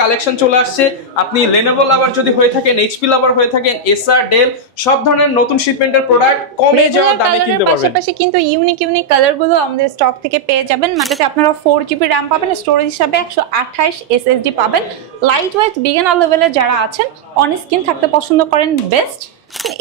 Collection চলে আসছে। আপনি Lenovo লাভার যদি হয়ে থাকেন, HP লাভার হয়ে থাকেন, Acer, Dell সব ধরনের নতুন শিপমেন্টের প্রোডাক্ট কমে যাওয়া দামে কিনতে পারবেন। পাশাপাশি কিন্তু ইউনিক কালার গুলো আমাদের স্টক থেকে পেয়ে যাবেন। মাঝে আপনারা 4GB RAM পাবেন, স্টোরেজ হিসাবে 128 SSD পাবেন। লাইট ওয়েট বিগিনার লেভেলে যারা আছেন, অন স্ক্রিন থাকতে পছন্দ করেন, বেস্ট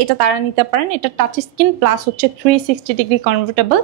এটা তারা নিতে পারেন। এটা টাচ স্ক্রিন প্লাস হচ্ছে 360 ডিগ্রি কনভার্টেবল,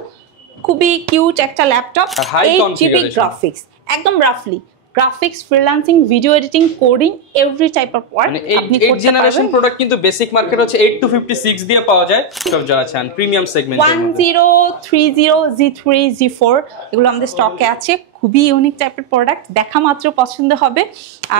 খুবই কিউট একটা ল্যাপটপ। 8GB গ্রাফিক্স, একদম রাফলি graphics, freelancing, video editing, coding, every type of work আপনি করতে পারবেন। 8 জেনারেশন প্রোডাক্ট কিন্তু বেসিক মার্কেট হচ্ছে 8 to 56 দিয়ে পাওয়া যায়। সব যারা চান প্রিমিয়াম সেগমেন্টের 1030 G3 G4 এগুলো আমাদের স্টকে আছে। খুবই ইউনিক টাইপের প্রোডাক্ট, দেখা মাত্র পছন্দ হবে।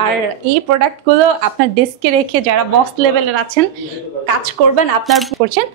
আর এই প্রোডাক্টগুলো আপনার ডেস্কে রেখে যারা বস লেভেলের আছেন, কাজ করবেন, আপনার করছেন,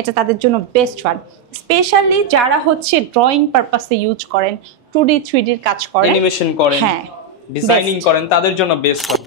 এটা তাদের জন্য বেস্ট ওয়ান। স্পেশালি যারা হচ্ছে ড্রয়িং পারপাসে ইউজ করেন, 2D 3D এর কাজ করেন, অ্যানিমেশন করেন, হ্যাঁ ডিজাইনিং করেন, তাদের জন্য বেস্ট ওয়ান।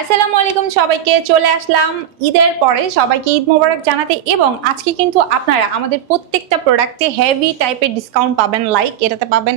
আসসালামু আলাইকুম সবাইকে, চলে আসলাম ঈদের পরে সবাইকে ঈদ মোবারক জানাতে। এবং আজকে কিন্তু আপনারা আমাদের প্রত্যেকটা প্রোডাক্টে হেভি টাইপের ডিসকাউন্ট পাবেন। লাইক এটাতে পাবেন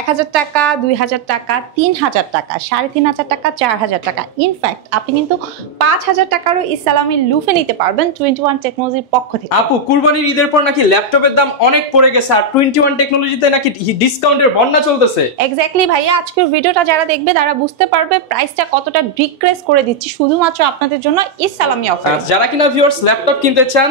1000 টাকা, 2000 টাকা, 3000 টাকা, 3500 টাকা, 4000 টাকা। ইনফ্যাক্ট আপনি কিন্তু 5000 টাকারও ইসলামী লুফে নিতে পারবেন 21 টেকনোলজির পক্ষ থেকে। আপু, কুরবানির ঈদের পর নাকি ল্যাপটপের দাম অনেক পড়ে গেছে, আর 21 টেকনোলজিতে নাকি ডিসকাউন্টের বন্যা চলতেছে। এক্স্যাক্টলি ভাইয়া, আজকের ভিডিওটা যারা দেখবে তারা বুঝতে পারবে প্রাইসটা কতটা ডিক্রিজ করে দিচ্ছি শুধুমাত্র আপনাদের জন্য ইসলামী অফার। যারা কিনা ভিউয়ার্স ল্যাপটপ কিনতে চান,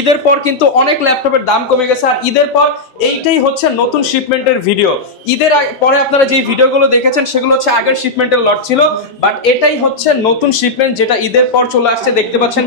ঈদের পর কিন্তু অনেক ল্যাপটপের দাম কমে গেছে, আর ঈদের পর এইটাই হচ্ছে নতুন শিপমেন্টের ভিডিও। ঈদের পরে আপনারা যে ভিডিওগুলো দেখেছেন সেগুলো হচ্ছে আগের শিপমেন্টের লট ছিল, বাট এটাই হচ্ছে নতুন শিপমেন্ট যেটা ঈদের পর চলে আসছে। দেখতে পাচ্ছেন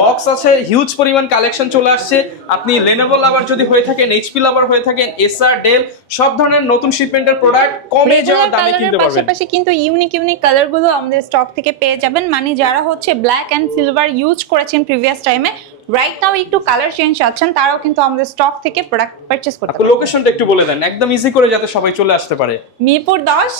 বক্স আছে, হিউজ পরিমাণ কালেকশন চলে আসছে। আপনি Lenovo লাভার যদি হয়ে থাকেন, HP লাভার হয়ে থাকেন, Acer, Dell সব ধরনের নতুন শিপমেন্টের প্রোডাক্ট কমে যাওয়া দামে কিনতে পারবেন। পাশাপাশি কিন্তু ইউনিক কালার গুলো আমাদের স্টক থেকে পেয়ে যাবেন। মানে যারা হচ্ছে ব্ল্যাক এন্ড সিলভার ইউজ করেছেন প্রিভিয়াস টাইমে, রাইট নাও একটু কালার চেঞ্জ চাচ্ছেন, তারাও কিন্তু আমাদের স্টক থেকে প্রোডাক্ট পারচেজ করতে পারেন। লোকেশনটা একটু বলে দেন একদম ইজি করে, যাতে সবাই চলে আসতে পারে। মিরপুর 10,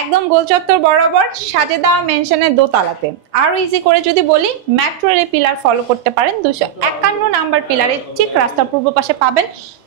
একদম গোলচত্বর বরাবর সাজেদা মেনশনের দোতলাতে। আরো ইজি করে যদি বলি, মেট্রো রেল পিলার ফলো করতে পারেন, 251 নাম্বার পিলারের ঠিক রাস্তার পূর্ব পাশে পাবেন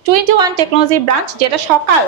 21 টেকনোলজি ব্রাঞ্চ, যেটা সকাল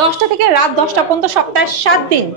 10টা থেকে রাত 10টা পর্যন্ত সপ্তাহে 7 দিন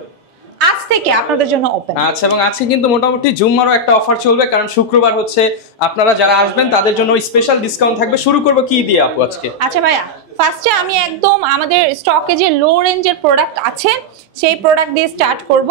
আজ থেকে আপনাদের জন্য ওপেন। আচ্ছা, এবং আজকে কিন্তু মোটামুটি জুম্মারও একটা অফার চলবে, কারণ শুক্রবার হচ্ছে আপনারা যারা আসবেন তাদের জন্য স্পেশাল ডিসকাউন্ট থাকবে। শুরু করব কি দিয়ে আপু আজকে? আচ্ছা ভাইয়া, ফার্স্টে আমি একদম আমাদের স্টকে যে লো রেঞ্জের প্রোডাক্ট আছে সেই প্রোডাক্ট দিয়ে স্টার্ট করব।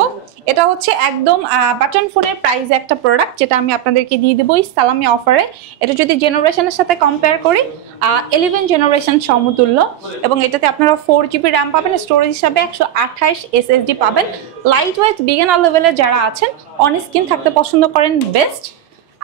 এটা হচ্ছে একদম বাটন ফোনের প্রাইস একটা প্রোডাক্ট, যেটা আমি আপনাদেরকে দিয়ে দেবো ইসলামী অফারে। এটা যদি জেনারেশনের সাথে কম্পেয়ার করি, 11 জেনারেশন সমতুল্য, এবং এটাতে আপনারা 4GB RAM পাবেন, স্টোরেজ হিসাবে 128 SSD পাবেন। লাইট ওয়েট বিগিনার লেভেলে যারা আছেন, অন স্ক্রিন থাকতে পছন্দ করেন, বেস্ট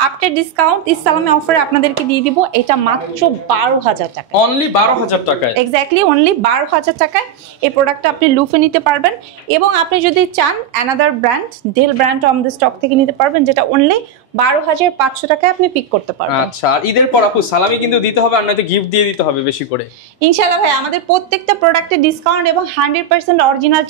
আফটার ডিসকাউন্ট ইসলামী অফারে আপনাদেরকে দিয়ে দিব এটা মাত্র 12000 টাকা। অনলি 12000 টাকায়, এক্স্যাক্টলি অনলি 12000 টাকায় এই প্রোডাক্টটা আপনি লুফে নিতে পারবেন। এবং আপনি যদি চান অ্যানাদার ব্র্যান্ড, ডেল ব্র্যান্ডও আমাদের স্টক থেকে নিতে পারবেন, যেটা অনলি 12500 টাকায় আপনি পিক করতে পারবেন। আচ্ছা, আর ঈদের পর আপু সালামি কিন্তু দিতে হবে, আর নয়তো গিফট দিয়ে দিতে হবে বেশি করে। ইনশাআল্লাহ ভাই, আমাদের প্রত্যেকটা প্রোডাক্টে ডিসকাউন্ট এবং 100% অরিজিনাল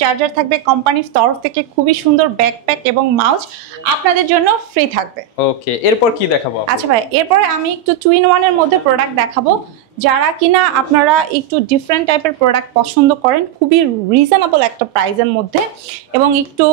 চার্জার থাকবে কোম্পানির তরফ থেকে। খুবই সুন্দর ব্যাকপ্যাক এবং মাউস আপনাদের জন্য ফ্রি থাকবে। ওকে, এরপর কি দেখাবো? আচ্ছা ভাই, এরপরে আমি একটু 2-in-1 এর মধ্যে প্রোডাক্ট দেখাবো। যারা কিনা আপনারা একটু ডিফারেন্ট টাইপের প্রোডাক্ট পছন্দ করেন, খুবই রিজনেবল একটা প্রাইসের মধ্যে, এবং একটু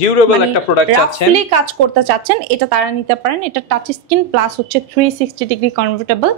ডিউরেবল একটা প্রোডাক্ট চাচ্ছেন, রাফলি কাজ করতে চাচ্ছেন, এটা তারা নিতে পারেন। এটা টাচ স্ক্রিন প্লাস হচ্ছে 360 ডিগ্রি কনভার্টেবল,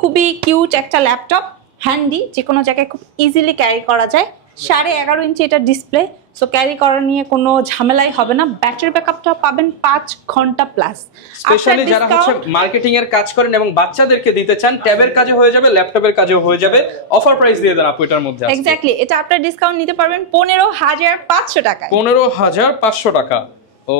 খুবই কিউট একটা ল্যাপটপ, হ্যান্ডি, যে কোনো জায়গায় খুব ইজিলি ক্যারি করা যায়। 11.5 ইঞ্চি এটা ডিসপ্লে, সো ক্যারি করা নিয়ে কোনো ঝামেলাই হবে না। ব্যাটারি ব্যাকআপটা পাবেন 5 ঘন্টা প্লাস। স্পেশালি যারা হচ্ছে মার্কেটিং এর কাজ করেন এবং বাচ্চাদেরকে দিতে চান, ট্যাবের কাজে হয়ে যাবে, ল্যাপটপের কাজেও হয়ে যাবে। অফার প্রাইস দিয়ে দেন আপু এটার মধ্যে। এক্স্যাক্টলি, এটা আপনারা ডিসকাউন্ট নিতে পারবেন 15500 টাকা। 15500 টাকা।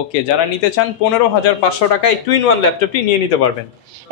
ওকে, যারা নিতে চান 15500 টাকায় 2-in-1 ল্যাপটপটি নিয়ে নিতে পারবেন।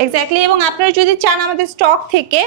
এক্স্যাক্টলি, এবং আপনারা যদি চান আমাদের স্টক থেকে,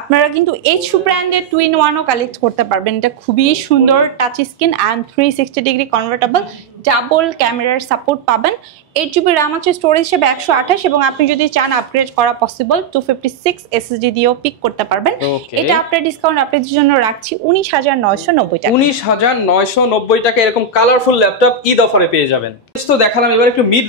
আপনারা কিন্তু HP ব্র্যান্ডের 2-in-1ও কালেক্ট করতে পারবেন। এটা খুবই সুন্দর touch screen and 360 degree convertible, double ক্যামেরার সাপোর্ট পাবেন। 8GB RAM আছে, স্টোরেজ হিসেবে 128, এবং আপনি যদি চান আপগ্রেড করা পসিবল 256 SSD দিয়েও পিক করতে পারবেন। এটা আপনার ডিসকাউন্ট আপনাদের জন্য রাখছি 19990 টাকা। 19990 টাকা এরকম কালারফুল ল্যাপটপ ঈদ অফারে পেয়ে যাবেন। তো দেখালাম, এবার একটু মিড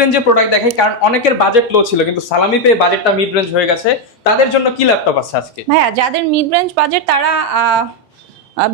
রেঞ্জের প্রোডাক্ট দেখাই, কারণ অনেকের বাজেট লো ছিল, কিন্তু সালামি পেয়ে বাজেটটা মিড রেঞ্জ হয়ে গেছে। তাদের জন্য কি ল্যাপটপ আছে আজকে? ভাইয়া, যাদের মিড রেঞ্জ বাজেট তারা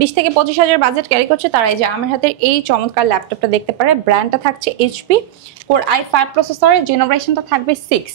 20 থেকে 25,000 বাজেট ক্যারি করছে তারা এই যে আমার হাতের এই চমৎকার ল্যাপটপটা দেখতে পারে। ব্র্যান্ডটা থাকছে এইচপি, কোর i5 প্রসেসরের, জেনারেশনটা থাকবে 6।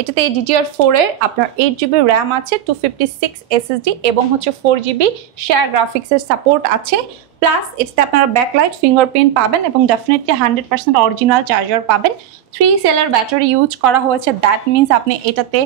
এটাতে DDR4 এর আপনার 8GB র্যাম আছে, 256 SSD এবং হচ্ছে 4GB শেয়ার গ্রাফিক্সের সাপোর্ট আছে। প্লাস এটাতে আপনারা ব্যাকলাইট, ফিঙ্গারপ্রিন্ট পাবেন এবং ডেফিনেটলি 100% অরিজিনাল চার্জার পাবেন। 3 সেলের ব্যাটারি ইউজ করা হয়েছে, দ্যাট মিনস আপনি এটাতে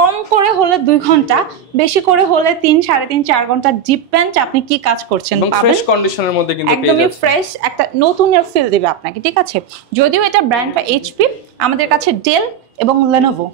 কম করে হলে 2 ঘন্টা, বেশি করে হলে 3, 3.5, 4 ঘন্টা, ডিপেন্ড আপনি কি কাজ করছেন এবং ফ্রেশ কন্ডিশনের মধ্যে কিন্তু একদমই ফ্রেশ একটা নতুনের ফিল দিবে আপনাকে, ঠিক আছে। যদিও এটা ব্র্যান্ডটা এইচপি, আমাদের কাছে ডেল এবং লেনোভো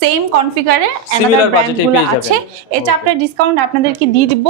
সেম কনফিগারে অ্যানাদার ব্র্যান্ডগুলো আছে। এটা আপনার ডিসকাউন্ট আপনাদেরকে দিয়ে দিব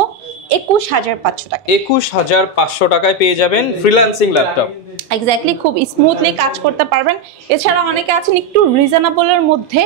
21,500 টাকা। 21,500 টাকায় পেয়ে যাবেন ফ্রিল্যান্সিং ল্যাপটপ। এক্স্যাক্টলি, খুব স্মুথলি কাজ করতে পারবেন। এছাড়া অনেকে আছেন একটু রিজনেবলের মধ্যে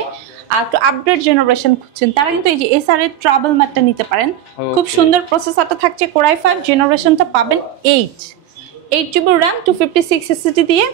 একটু আপডেট জেনারেশন খুঁজছেন, তারা কিন্তু এই যে এসআর এর ট্রাভেল ম্যাটটা নিতে পারেন। খুব সুন্দর প্রসেসরটা থাকছে, কোর i5, জেনারেশনটা পাবেন 8GB র্যাম, 256 SSD দিয়ে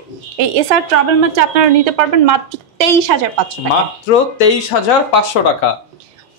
এই এসআর ট্রাভেল ম্যাটটা আপনারা নিতে পারবেন মাত্র 23,500 টাকা। মাত্র 23,500 টাকা।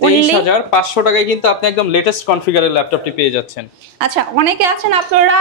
23,500 টাকায় কিন্তু আপনি একদম লেটেস্ট কনফিগারের ল্যাপটপটি পেয়ে যাচ্ছেন। আচ্ছা, অনেকে আছেন আপনারা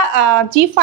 G5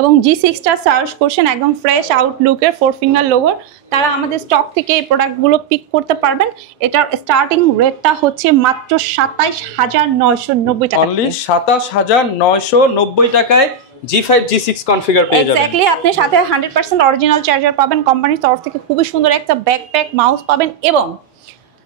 এবং G6টা সার্চ করছেন, একদম ফ্রেশ আউটলুকের 4 ফিঙ্গার লোগোর, তারা আমাদের স্টক থেকে এই প্রোডাক্টগুলো পিক করতে পারবেন। এটার স্টার্টিং রেটটা হচ্ছে মাত্র 27,990 টাকা। অনলি 27,990 টাকায় G5 G6 কনফিগার পেয়ে যাবেন। এক্স্যাক্টলি, আপনি সাথে 100% অরিজিনাল চার্জার পাবেন, কোম্পানির তরফ থেকে খুবই সুন্দর একটা ব্যাকপ্যাক মাউস পাবেন এবং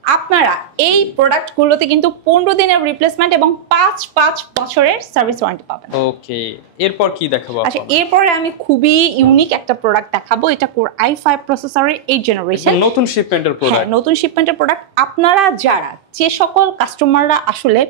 আপনারা এই প্রোডাক্টগুলোতে কিন্তু 15 দিনের রিপ্লেসমেন্ট এবং 5 বছরের সার্ভিস ওয়ারেন্টি পাবেন। ওকে, এরপর কি দেখাবো? আচ্ছা, এরপরে আমি খুবই ইউনিক একটা প্রোডাক্ট দেখাবো। এটা কোর i5 প্রসেসরের 8 জেনারেশন, নতুন শিপমেন্টের প্রোডাক্ট। নতুন শিপমেন্টের প্রোডাক্ট। আপনারা যারা যে সকল কাস্টমাররা আসলে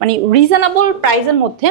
মানে রিজনেবল প্রাইসের মধ্যে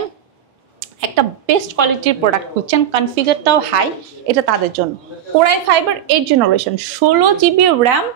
একটা বেস্ট কোয়ালিটির প্রোডাক্ট খুঁজছেন, কনফিগারটাও হাই, এটা তাদের জন্য। কোর i5 এর 8 জেনারেশন, 16GB র্যাম,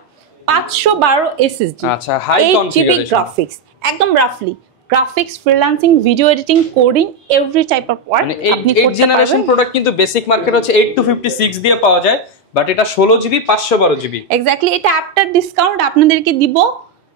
512 SSD, আচ্ছা, হাই 8GB গ্রাফিক্স, একদম রাফলি graphics, freelancing, video editing, coding, every type of work আপনি করতে পারবেন। 8 জেনারেশন প্রোডাক্ট কিন্তু বেসিক মার্কেট হচ্ছে 8 to 56 দিয়ে পাওয়া যায়, বাট এটা 16GB 512GB। এক্স্যাক্টলি, এটা আফটার ডিসকাউন্ট আপনাদেরকে দিব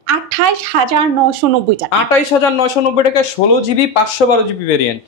28,990 টাকা। 28,990 টাকায় 16GB 512GB ভেরিয়েন্ট।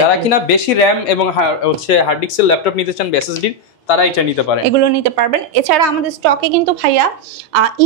যারা কিনা বেশি র্যাম এবং হচ্ছে হার্ড ডিস্কের ল্যাপটপ নিতে চান এসএসডি, তারা এটা নিতে পারেন, এগুলো নিতে পারবেন। এছাড়া আমাদের স্টকে কিন্তু ভাইয়া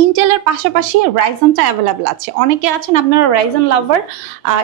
ইন্টেলের পাশাপাশি রাইজেনটা অ্যাভেলেবল আছে। অনেকে আছেন আপনারা রাইজেন লাভার,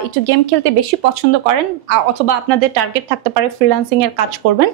একটু গেম খেলতে বেশি পছন্দ করেন, অথবা আপনাদের টার্গেট থাকতে পারে ফ্রিল্যান্সিং এর কাজ করবেন,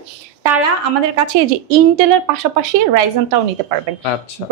তারা আমাদের কাছে যে ইন্টেলের পাশাপাশি রাইজেনটাও নিতে পারবেন।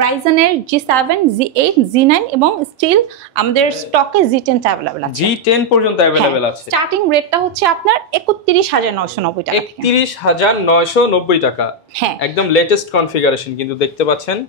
রাইজেনের G7, G8, G9 এবং স্টিল আমাদের স্টকে G10 অ্যাভেলেবল আছে। G10 পর্যন্ত অ্যাভেলেবল আছে। স্টার্টিং রেটটা হচ্ছে আপনার 31,990 টাকা। 31,990 টাকা, হ্যাঁ, একদম লেটেস্ট কনফিগারেশন কিন্তু দেখতে পাচ্ছেন।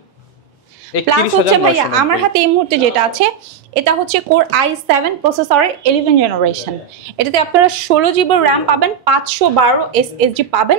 প্লাস হচ্ছে ভাইয়া আমার হাতে এই মুহূর্তে যেটা আছে, এটা হচ্ছে কোর i7 প্রসেসরের 11 জেনারেশন। এটাতে আপনারা 16GB র্যাম পাবেন, 512 SSD পাবেন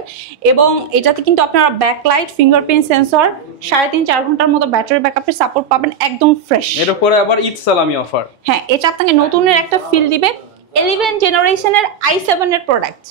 এবং এটাতে কিন্তু আপনারা ব্যাকলাইট, ফিঙ্গারপ্রিন্ট সেন্সর, 3.5-4 ঘন্টার মতো ব্যাটারি ব্যাকআপের সাপোর্ট পাবেন, একদম ফ্রেশ। এর উপরে আবার ঈদ সালামি অফার। হ্যাঁ, এটা আপনাকে নতুনের একটা ফিল দিবে। 11 জেনারেশনের i7 এর প্রোডাক্ট,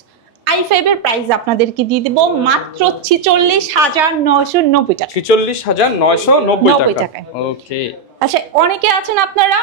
i5 এর প্রাইস আপনাদেরকে দিয়ে দিব মাত্র 46,990 টাকা। 46,990 টাকা। ওকে, আচ্ছা, অনেকে আছেন আপনারা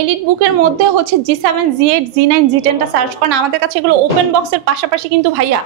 এলিট বুকের মধ্যে হচ্ছে G7, G8, G9, G10টা সার্চ করেন। আমাদের কাছে এগুলো ওপেন বক্সের পাশাপাশি কিন্তু ভাইয়া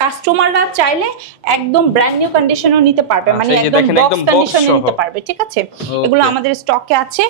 কাস্টমাররা চাইলে একদম ব্র্যান্ড নিউ কন্ডিশনও নিতে পারবে, মানে একদম বক্স কন্ডিশনে নিতে পারবে, ঠিক আছে। এগুলো আমাদের স্টকে আছে।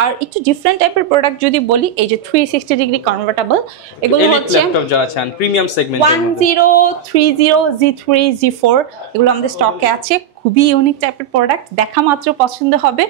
আর একটু ডিফারেন্ট টাইপের প্রোডাক্ট যদি বলি, এই যে 360 ডিগ্রি কনভার্টেবল, এগুলো হচ্ছে ল্যাপটপ যারা চান প্রিমিয়াম সেগমেন্টের 1030, G3, G4, এগুলো আমাদের স্টকে আছে। খুবই ইউনিক টাইপের প্রোডাক্ট, দেখা মাত্র পছন্দ হবে।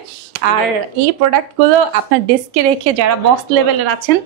আর এই প্রোডাক্টগুলো আপনার ডেস্কে রেখে যারা বস লেভেলের আছেন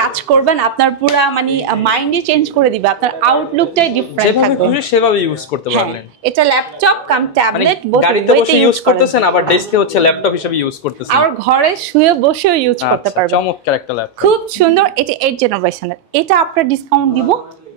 কাজ করবেন, আপনার পুরো মানে মাইন্ডই চেঞ্জ করে দিবে, আপনার আউটলুকটাই ডিফারেন্ট থাকবে, সেভাবে ইউজ করতে পারবেন। এটা ল্যাপটপ কাম ট্যাবলেট গাড়িতে বসে ইউজ করতেছেন, আবার ডেস্কে হচ্ছে ল্যাপটপ হিসেবে ইউজ করতেছেন, আর ঘরে শুয়ে বসেও ইউজ করতে পারবেন। চমৎকার একটা ল্যাপটপ, খুব সুন্দর। এটা 8 জেনারেশনের, এটা আপনার ডিসকাউন্ট দিব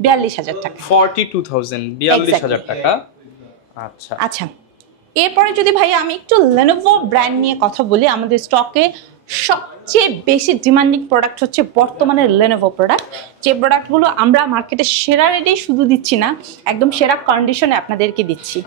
42,000 টাকা। 42,000 টাকা। আচ্ছা আচ্ছা, এরপরে যদি ভাই আমি একটু Lenovo ব্র্যান্ড নিয়ে কথা বলি, আমাদের স্টকে সবচেয়ে বেশি ডিমান্ডিং প্রোডাক্ট হচ্ছে বর্তমানে Lenovo প্রোডাক্ট। যে প্রোডাক্টগুলো আমরা মার্কেটে সেরা রেটে শুধু দিচ্ছি না, একদম সেরা কন্ডিশনে আপনাদেরকে দিচ্ছি।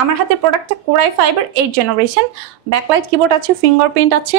আমার হাতে প্রোডাক্টটা কোর i5 এর 8 জেনারেশন, ব্যাকলাইট কিবোর্ড আছে, ফিঙ্গারপ্রিন্ট আছে,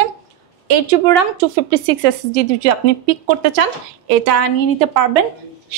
8GB RAM 256 SSD যদি আপনি পিক করতে চান এটা নিয়ে নিতে পারবেন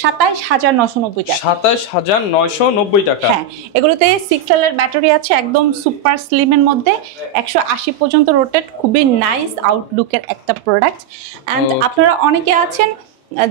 27990 টাকা। 27990 টাকা। হ্যাঁ, এগুলোতে 6L এর ব্যাটারি আছে, একদম সুপার স্লিমের মধ্যে 180 পর্যন্ত রোটেট, খুবই নাইস আউটলুকের একটা প্রোডাক্ট। অ্যান্ড আপনারা অনেকে আছেন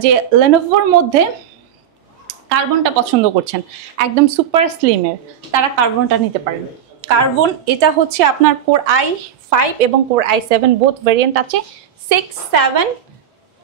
যে লেনোভোর মধ্যে কার্বনটা পছন্দ করছেন, একদম সুপার স্লিমের, তারা কার্বনটা নিতে পারেন। কার্বন এটা হচ্ছে আপনার কোর i5 এবং কোর i7 বোথ ভেরিয়েন্ট আছে, 6, 7,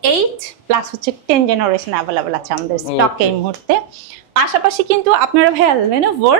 8 প্লাস হচ্ছে 10 জেনারেশন অ্যাভেলেবল আছে আমাদের স্টকে এই মুহূর্তে। পাশাপাশি কিন্তু আপনারা ভাইয়া লেনোভোর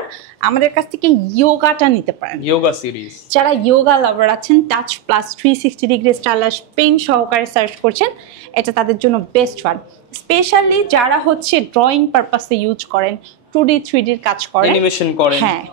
আমাদের কাছ থেকে ইয়োগাটা নিতে পারেন, ইয়োগা সিরিজ। যারা ইয়োগা লাভার আছেন, টাচ প্লাস 360 ডিগ্রি স্টাইলাশ পেন সহকারে সার্চ করছেন, এটা তাদের জন্য বেস্ট ওয়ান। স্পেশালি যারা হচ্ছে ড্রয়িং পারপাসে ইউজ করেন, 2D 3D এর কাজ করেন, অ্যানিমেশন করেন, হ্যাঁ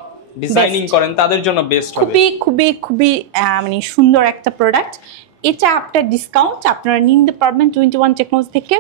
ডিজাইনিং করেন, তাদের জন্য বেস্ট হবে। খুবই খুবই খুবই মানে সুন্দর একটা প্রোডাক্ট। এটা আপনার ডিসকাউন্ট আপনারা নিতে পারবেন 21 টেকনোলজি থেকে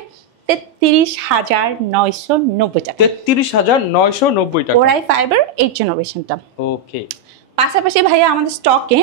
33990 টাকা। 33990 টাকা। কোর i5 এর 8 জেনারেশনটা। ওকে। পাশাপাশি ভাইয়া আমাদের স্টকে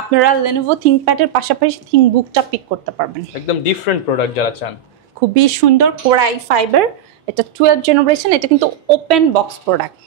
আপনারা Lenovo ThinkPad এর পাশাপাশি ThinkBookটা পিক করতে পারবেন। একদম ডিফারেন্ট প্রোডাক্ট যারা চান। খুবই সুন্দর কোর i5 এর, এটা 12 জেনারেশন, এটা কিন্তু ওপেন বক্স প্রোডাক্ট,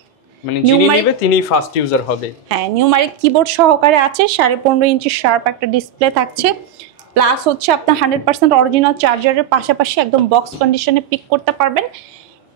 মানে যিনি নেবে তিনি ফার্স্ট ইউজার হবে। হ্যাঁ, নিউমারিক কিবোর্ড সহকারে আছে, 15.5 ইঞ্চি শার্প একটা ডিসপ্লে থাকছে, প্লাস হচ্ছে আপনার 100% অরিজিনাল চার্জারের পাশাপাশি একদম বক্স কন্ডিশনে পিক করতে পারবেন।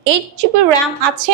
8GB র্যাম আছে,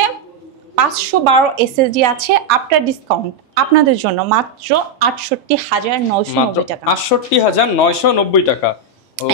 512 SSD আছে। আফটার ডিসকাউন্ট আপনাদের জন্য মাত্র 68990 টাকা। 68990 টাকা।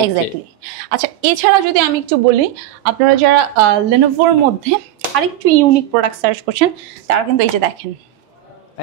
এক্স্যাক্টলি। আচ্ছা, এছাড়া যদি আমি একটু বলি, আপনারা যারা লেনোভোর মধ্যে আরেকটু ইউনিক প্রোডাক্ট সার্চ করছেন, তারা কিন্তু এই যে দেখেন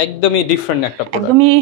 একদমই ডিফারেন্ট একটা প্রোডাক্ট, একদমই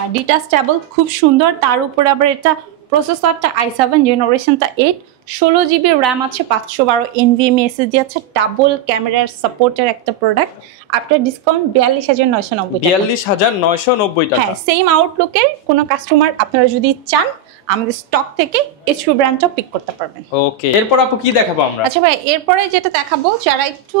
ডিটাচেবল, খুব সুন্দর। তার উপরে আবার এটা প্রসেসরটা i7 জেনারেশনটা 8, 16GB র্যাম আছে, 512 NVMe SSD আছে, ডাবল ক্যামেরার সাপোর্টের একটা প্রোডাক্ট। আফটার ডিসকাউন্ট 42990 টাকা। 42990 টাকা। হ্যাঁ, সেম আউটলুকের কোনো কাস্টমার আপনারা যদি চান আমাদের স্টক থেকে HP ব্র্যান্ডটা পিক করতে পারবেন। ওকে, এরপর আপু কি দেখাবো আমরা? আচ্ছা ভাই, এরপরে যেটা দেখাবো, যারা একটু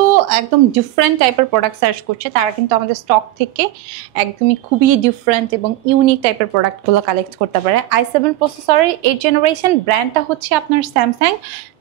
একদম ডিফারেন্ট টাইপের প্রোডাক্ট সার্চ করছে, তারা কিন্তু আমাদের স্টক থেকে একদমই খুবই ডিফারেন্ট এবং ইউনিক টাইপের প্রোডাক্টগুলো কালেক্ট করতে পারে। i7 প্রসেসরের 8 জেনারেশন, ব্র্যান্ডটা হচ্ছে আপনার স্যামসাং,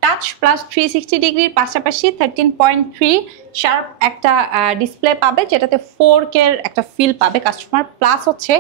টাচ প্লাস 360 ডিগ্রির পাশাপাশি 13.3 শার্প একটা ডিসপ্লে পাবে, যেটাতে 4K এর একটা ফিল পাবে কাস্টমার। প্লাস হচ্ছে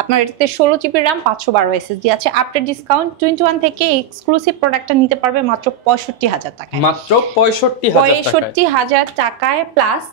আপনার এটাতে 16GB র্যাম, 512 SSD আছে। আফটার ডিসকাউন্ট 21 থেকে এক্সক্লুসিভ প্রোডাক্টটা নিতে পারবে মাত্র 65,000 টাকায়। মাত্র 65,000 টাকায়। প্লাস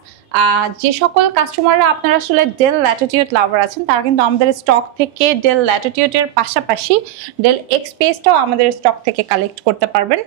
যে সকল কাস্টমাররা আপনারা আসলে ডেল ল্যাটিটিউড লাভার আছেন, তারা কিন্তু আমাদের স্টক থেকে ডেল ল্যাটিটিউডের পাশাপাশি ডেল এক্সপিএসটাও আমাদের স্টক থেকে কালেক্ট করতে পারবেন।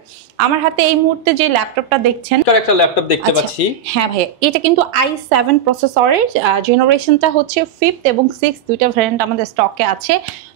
আমার হাতে এই মুহূর্তে যে ল্যাপটপটা দেখছেন, একটা ল্যাপটপ দেখতে পাচ্ছি। হ্যাঁ ভাই, এটা কিন্তু i7 প্রসেসরের, জেনারেশনটা হচ্ছে 5th এবং 6th, দুইটা ভ্যারিয়েন্ট আমাদের স্টকে আছে।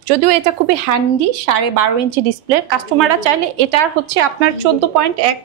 যদিও এটা খুবই হ্যান্ডি, 12.5 ইঞ্চি ডিসপ্লে। কাস্টমাররা চাইলে এটার হচ্ছে আপনার 14.1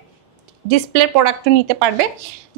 ডিসপ্লে প্রোডাক্টও নিতে পারবে।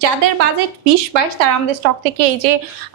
যাদের বাজেট 20-22, তারা আমাদের স্টক থেকে এই যে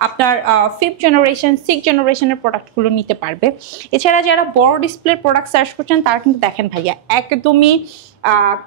আপনার 5th জেনারেশন, 6th জেনারেশনের প্রোডাক্টগুলো নিতে পারবে। এছাড়া যারা বড় ডিসপ্লের প্রোডাক্ট সার্চ করছেন, তারা কিন্তু দেখেন ভাইয়া একদমই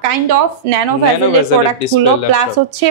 কাইন্ড অফ ন্যানো ভেজেলের প্রোডাক্টগুলো, প্লাস হচ্ছে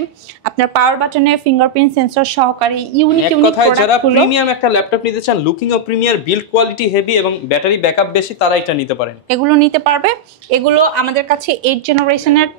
আপনার পাওয়ার বাটনে ফিঙ্গারপ্রিন্ট সেন্সর সহকারী ইউনিক প্রোডাক্টগুলো। যারা প্রিমিয়াম একটা ল্যাপটপ নিতে চান, looking of premier, build quality heavy এবং ব্যাটারি ব্যাকআপ বেশি, তারা এটা নিতে পারেন। এগুলো নিতে পারবে। এগুলো আমাদের কাছে 8 জেনারেশনের,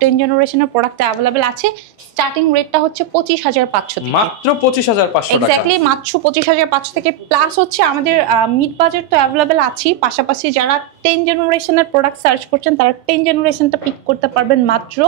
10 জেনারেশনের প্রোডাক্ট অ্যাভেলেবেল আছে। স্টার্টিং রেটটা হচ্ছে 25,500 টাকা, মাত্র 25,500 টাকা। এক্স্যাক্টলি মাত্র 25,500 থেকে। প্লাস হচ্ছে আমাদের মিড বাজেট তো অ্যাভেলেবেল আছে। পাশাপাশি যারা 10 জেনারেশনের প্রোডাক্ট সার্চ করছেন, তারা 10 জেনারেশনটা পিক করতে পারবেন মাত্র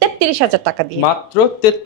33,000 টাকা দিয়ে। মাত্র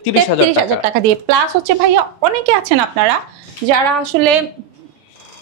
33,000 টাকা দিয়ে। প্লাস হচ্ছে ভাইয়া অনেকে আছেন আপনারা যারা আসলে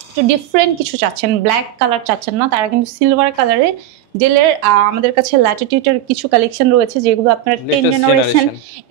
একটু ডিফারেন্ট কিছু চাচ্ছেন, ব্ল্যাক কালার চাচ্ছেন না, তারা কিন্তু সিলভার কালারের ডেলের আমাদের কাছে ল্যাটিটিউডের কিছু কালেকশন রয়েছে, যেগুলো আপনারা 10 জেনারেশন,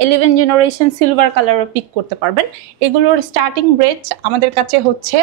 11 জেনারেশন সিলভার কালারও পিক করতে পারবেন। এগুলোর স্টার্টিং রেট আমাদের কাছে হচ্ছে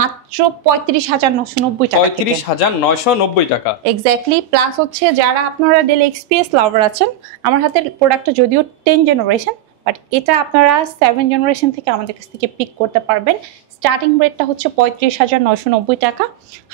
মাত্র 35,990 টাকা। 35,990 টাকা, এক্স্যাক্টলি। প্লাস হচ্ছে যারা আপনারা ডেল এক্সপিএস লাভার আছেন, আমার হাতের প্রোডাক্টটা যদিও 10 জেনারেশন, বাট এটা আপনারা 7 জেনারেশন থেকে আমাদের কাছ থেকে পিক করতে পারবেন। স্টার্টিং রেটটা হচ্ছে 35,990 টাকা।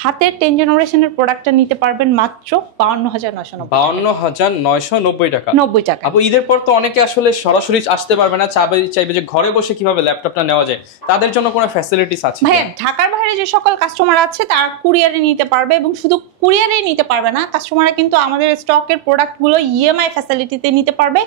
হাতের 10 জেনারেশনের প্রোডাক্টটা নিতে পারবেন মাত্র 52,990 টাকা। 90 টাকা। আপু, ঈদের পর তো অনেকে আসলে সরাসরি আসতে পারবে না, চাইবে যে ঘরে বসে কিভাবে ল্যাপটপটা নেওয়া যায়, তাদের জন্য কোনো ফ্যাসিলিটিস আছে? ভাই, ঢাকার বাইরে যে সকল কাস্টমার আছে, তারা কুরিয়ারে নিতে পারবে এবং শুধু কুরিয়ারে নিতে পারবে না, কাস্টমাররা কিন্তু আমাদের স্টকের প্রোডাক্টগুলো ইএমআই ফ্যাসিলিটিতে নিতে পারবে,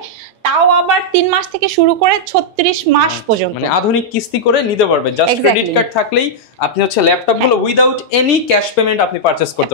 তাও আবার 3 মাস থেকে শুরু করে 36 মাস পর্যন্ত, মানে আধুনিক কিস্তি করে নিতে পারবে। জাস্ট ক্রেডিট কার্ড থাকলেই আপনি হচ্ছে ল্যাপটপ গুলো উইদাউট এনি ক্যাশ পেমেন্ট আপনি পারচেজ করতে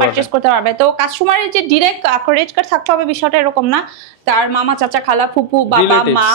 পারবে। তো কাস্টমারের যে ডাইরেক্ট ক্রেডিট কার্ড থাকতে হবে বিষয়টা এরকম না, তার মামা চাচা খালা ফুপু বাবা মা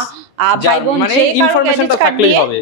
ভাই বোন যে ইনফরমেশনটা থাকলেই হবে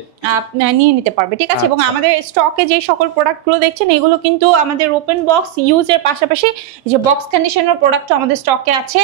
নিয়ে নিতে পারবে, ঠিক আছে। এবং আমাদের স্টকে যে সকল প্রোডাক্টগুলো দেখছেন এগুলো কিন্তু আমাদের ওপেন বক্স ইউজের পাশাপাশি যে বক্স কন্ডিশনার প্রোডাক্টও আমাদের স্টকে আছে।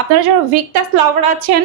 আপনারা যারা ভিক্টাস লাভার আছেন,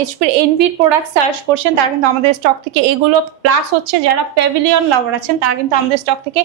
এইচপির এনভির প্রোডাক্ট সার্চ করছেন, তারা কিন্তু আমাদের স্টক থেকে এগুলো, প্লাস হচ্ছে যারা প্যাভিলিয়ন লাভার আছেন তারা কিন্তু আমাদের স্টক থেকে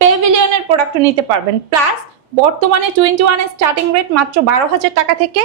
প্যাভিলিয়নের প্রোডাক্টও নিতে পারবেন। প্লাস বর্তমানে 21 এর স্টার্টিং রেট মাত্র 12,000 টাকা থেকে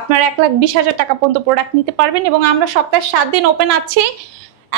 আপনারা 1,20,000 টাকা পর্যন্ত প্রোডাক্ট নিতে পারবেন। এবং আমরা সপ্তাহে 7 দিন ওপেন আছি,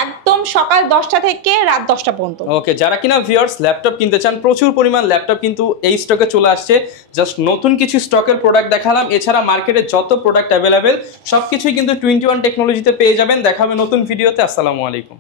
একদম সকাল 10টা থেকে রাত 10টা পর্যন্ত। ওকে, যারা কিনা ভিউয়ার্স ল্যাপটপ কিনতে চান, প্রচুর পরিমাণ ল্যাপটপ কিন্তু এই স্টকে চলে আসছে। জাস্ট নতুন কিছু স্টকের প্রোডাক্ট দেখালাম, এছাড়া মার্কেটে যত প্রোডাক্ট অ্যাভেলেবেল সবকিছুই কিন্তু 21 টেকনোলজিতে পেয়ে যাবেন। দেখা হবে নতুন ভিডিওতে। আসসালামু আলাইকুম।